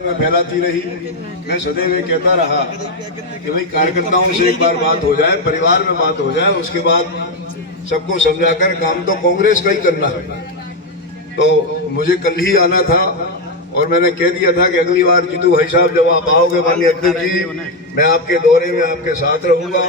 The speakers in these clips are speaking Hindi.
में फैलाती रही। मैं सदैव ये कहता रहा कि भाई कार्यकर्ताओं से एक बार बात हो जाए, परिवार में बात हो जाए, उसके बाद सबको समझाकर काम तो कांग्रेस का ही करना है। तो मुझे कल ही आना था और मैंने कह दिया था कि अगली बार जीतू भाई साहब जब आप आओगे माननीय अध्यक्ष जी, मैं आपके दौरे में आपके साथ रहूंगा।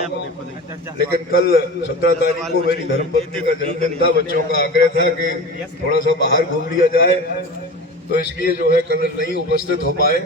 लेकिन कल 17 तारीख को मेरी धर्मपत्नी का जन्मदिन था, बच्चों का आग्रह था कि थोड़ा सा बाहर घूम लिया जाए, तो इसलिए जो है कल नहीं उपस्थित हो पाए।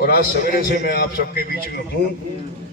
और आज सवेरे से मैं आप सबके बीच में हूँ।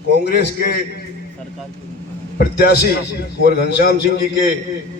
कांग्रेस के प्रत्याशी कुंवर घनश्याम सिंह जी के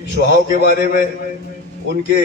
स्वभाव के बारे में, उनके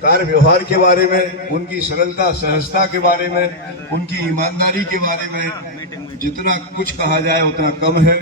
कार्य व्यवहार के बारे में, उनकी सरलता सहजता के बारे में, उनकी ईमानदारी के बारे में जितना कुछ कहा जाए उतना कम है।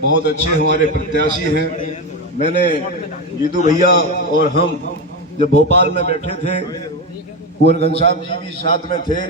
बहुत अच्छे हमारे प्रत्याशी हैं। मैंने जीतू भैया और हम जब भोपाल में बैठे थे, कुंवर घनश्याम जी भी साथ में थे,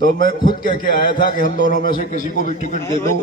तो मैं खुद कह के आया था कि हम दोनों में से किसी को भी टिकट दे दो,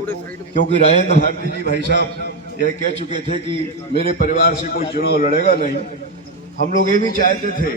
क्योंकि राजेंद्र भारती जी भाई साहब यह कह चुके थे कि मेरे परिवार से कोई चुनाव लड़ेगा नहीं। हम लोग ये भी चाहते थे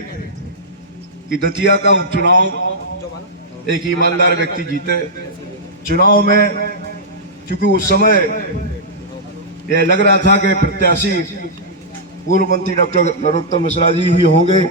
कि दतिया का उपचुनाव एक ईमानदार व्यक्ति जीते। चुनाव में चूंकि उस समय यह लग रहा था कि प्रत्याशी पूर्व मंत्री डॉक्टर नरोत्तम मिश्रा जी ही होंगे,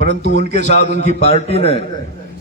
परंतु उनके साथ उनकी पार्टी ने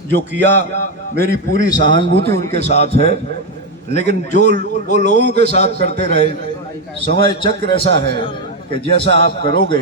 जो किया, मेरी पूरी सहानुभूति उनके साथ है। लेकिन जो वो लोगों के साथ करते रहे, समय चक्र ऐसा है कि जैसा आप करोगे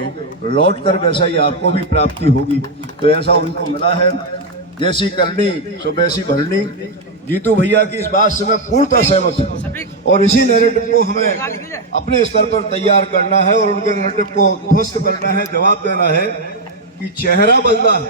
लौट कर वैसा ही आपको भी प्राप्ति होगी। तो ऐसा उनको मिला है। जैसी करनी सो वैसी भरनी। जीतू भैया की इस बात से मैं पूर्णतः सहमत हूँ और इसी नैरेटिव को हमें अपने स्तर पर तैयार करना है और उनके नैरेटिव को ध्वस्त करना है। जवाब देना है कि चेहरा बदला है,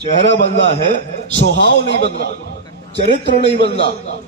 चेहरा बदला है, स्वभाव नहीं बदला, चरित्र नहीं बदला।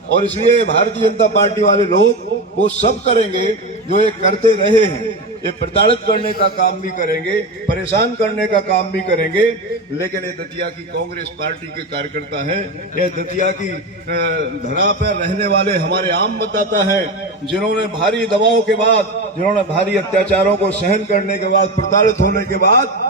और इसलिए भारतीय जनता पार्टी वाले लोग वो सब करेंगे जो ये करते रहे हैं। ये प्रताड़ित करने का काम भी करेंगे, परेशान करने का काम भी करेंगे। लेकिन ये दतिया की कांग्रेस पार्टी के कार्यकर्ता हैं, ये दतिया की धरा पर रहने वाले हमारे आम मतदाता हैं, जिन्होंने भारी दबाव के बाद, जिन्होंने भारी अत्याचारों को सहन करने के बाद, प्रताड़ित होने के बाद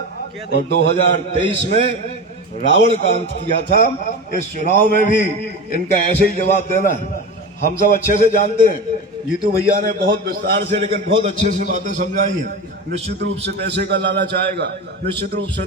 और 2023 में रावण का अंत किया था। इस चुनाव में भी इनका ऐसे ही जवाब देना है। हम सब अच्छे से जानते हैं, जीतू भैया ने बहुत विस्तार से लेकिन बहुत अच्छे से बातें समझाई हैं। निश्चित रूप से पैसे का लालच आएगा, निश्चित रूप से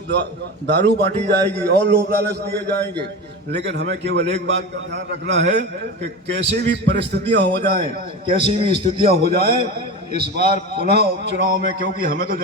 दारू बांटी जाएगी और लोभ लालच दिए जाएंगे। लेकिन हमें केवल एक बात का ध्यान रखना है कि कैसी भी परिस्थितियां हो जाएं, कैसी भी स्थितियां हो जाएं, इस बार पुनः उपचुनाव में, क्योंकि हमें तो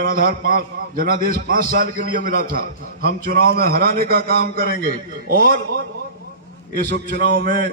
जनादेश 5 साल के लिए मिला था, हम चुनाव में हराने का काम करेंगे। और इस उपचुनाव में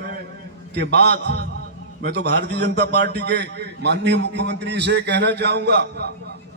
के बाद मैं तो भारतीय जनता पार्टी के माननीय मुख्यमंत्री से कहना चाहूंगा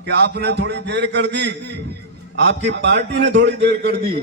कि आपने थोड़ी देर कर दी, आपकी पार्टी ने थोड़ी देर कर दी।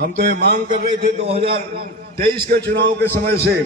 हम तो ये मांग कर रहे थे 2023 के चुनाव के समय से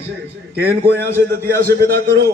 कि इनको यहाँ से दतिया से विदा करो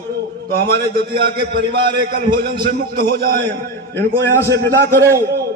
तो हमारे दतिया के परिवार एकल भोजन से मुक्त हो जाएं। इनको यहाँ से विदा करो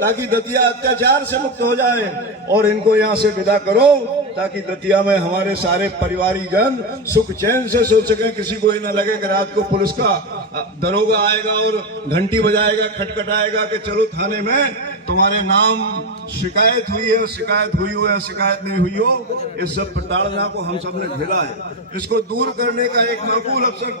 ताकि दतिया अत्याचार से मुक्त हो जाए, और इनको यहाँ से विदा करो ताकि दतिया में हमारे सारे परिवारी जन सुख चैन से सो सके। किसी को ये न लगे कि रात को पुलिस का दरोगा आएगा और घंटी बजाएगा, खटखटाएगा कि चलो थाने में तुम्हारे नाम शिकायत हुई है, शिकायत हुई हो या शिकायत नहीं हुई हो। इस सब प्रताड़ना को हम सब ने झेला है। इसको दूर करने का एक माकूल अवसर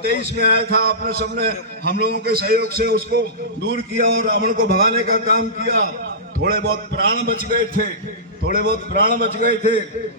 23 में आया था। आपने सबने हम लोगों के सहयोग से उसको दूर किया और रावण को भगाने का काम किया। थोड़े बहुत प्राण बच गए थे, थोड़े बहुत प्राण बच गए थे।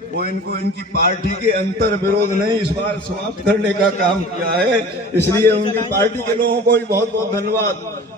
वो इनको इनकी पार्टी के अंतर विरोध ने इस बार समाप्त करने का काम किया है। इसलिए उनकी पार्टी के लोगों को भी बहुत बहुत धन्यवाद।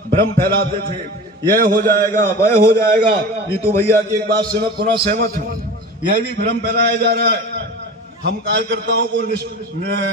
भ्रम फैलाते थे यह हो जाएगा, वह हो जाएगा। जीतू भैया की एक बात से मैं पुनः सहमत हूँ, यह भी भ्रम फैलाया जा रहा है। हम कार्यकर्ताओं को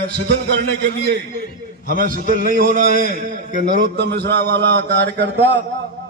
शिथिल करने के लिए हमें शिथिल नहीं होना है कि नरोत्तम मिश्रा वाला कार्यकर्ता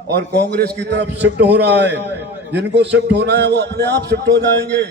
और कांग्रेस की तरफ शिफ्ट हो रहा है। जिनको शिफ्ट होना है वो अपने आप शिफ्ट हो जाएंगे।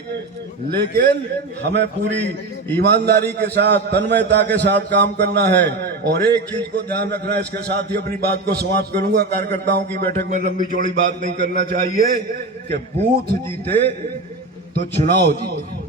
लेकिन हमें पूरी ईमानदारी के साथ, तन्मयता के साथ काम करना है। और एक चीज को ध्यान रखना है, इसके साथ ही अपनी बात को समाप्त करूंगा। कार्यकर्ताओं की बैठक में लंबी चौड़ी बात नहीं करना चाहिए कि बूथ जीते तो चुनाव जीते।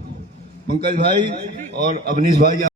पंकज भाई और अवनीश भाई